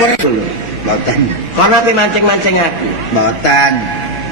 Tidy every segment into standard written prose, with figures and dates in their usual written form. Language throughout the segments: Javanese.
nyampur lho. Mboten. Kono ape mancing-mancing aku. Mboten.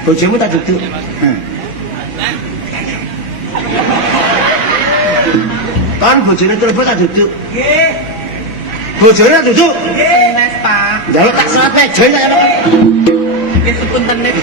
Bojomu tak duduk. Kon bojone telepon tak duduk. Nggih. Bojone tak duduk. Nggih, Mas Pak. Njaluk tak serape jen tak apa. Nggih sepunten nek.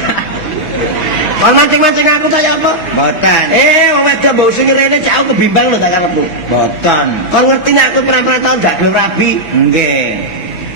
Kon mancing-mancing aku tak ya apa? Mboten. Wong wedok mbok sing rene cak aku kebimbang lho tak karepmu. Mboten. Kon ngerti nek aku pernah tahun gak gelem rabi. Nggih.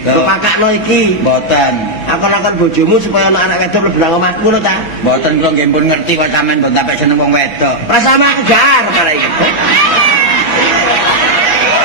Kok pakakno iki. Mboten. Akon-akon bojomu supaya anak wedok mlebu nang omahku lho ta. Mboten kula nggih pun ngerti kok sampean mboten sampe seneng wong wedok. Pas sama aku jar karo iki.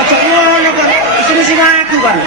Aja ngono kan. Sing aku kan.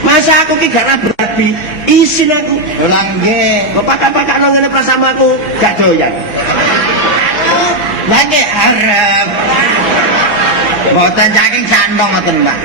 Masa aku ki gak rabi, isin aku. Lah nggih. Kok pakak-pakakno ngene pas sama aku gak doyan. Lah nggih arep. Mboten saking sano ngoten, Pak.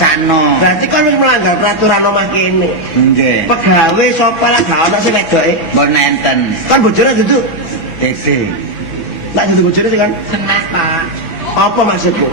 Sano. Berarti kan wis melanggar peraturan omah kene. Nggih. Pegawe sapa lah gak ono sing wedoke. Mboten enten. Kan bojone duduk. Dese. Tak duduk bojone sih kan. Senes, Pak. Apa maksudmu?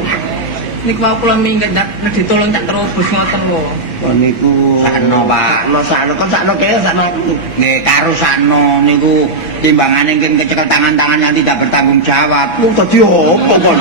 Niku mau kula minggat nek ditolong tak terobos ngoten wae. Oh niku Sano, Pak. Sano kan sakno kene sakno aku. Nggih, karo sano niku timbangane nggih kecekel tangan-tangan yang tidak bertanggung jawab. Wong dadi opo kon?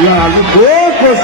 Ya lu bagus.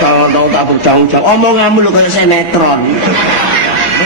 Tahu tak bertanggung jawab. Omonganmu lu kayak sinetron.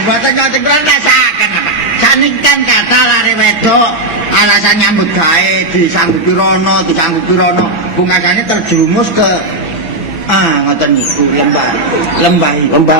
Mboten ngoten kula rasaken, Pak. Saking kan kata lare wedok alasan nyambut gawe disanggupi rono, pungkasane terjerumus ke ngoten niku lembah Apa?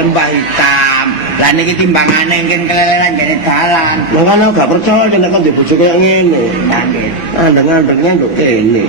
lembah hitam. Lah niki timbangane nggih keleleran jane dalan. Lah kan aku gak percaya nek kon bojo kaya ngene. Nggih. Andeng-andengnya nduk kene.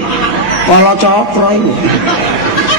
Kala cokro iku.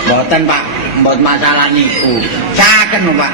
Mboten, Pak. Mbot masalah niku. Saken, Pak.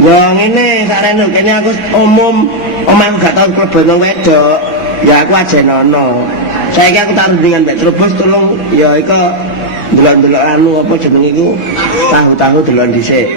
Ya ngene sarene kene aku umum omahku gak tau klebon wedok. Ya aku ajenono. Saiki aku tak rundingan mbek Trubus tolong ya iku delok-delok anu apa jeneng iku tahu-tahu delok dhisik.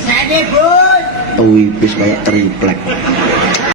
Sene, Bos. Tuwibis kayak triplek.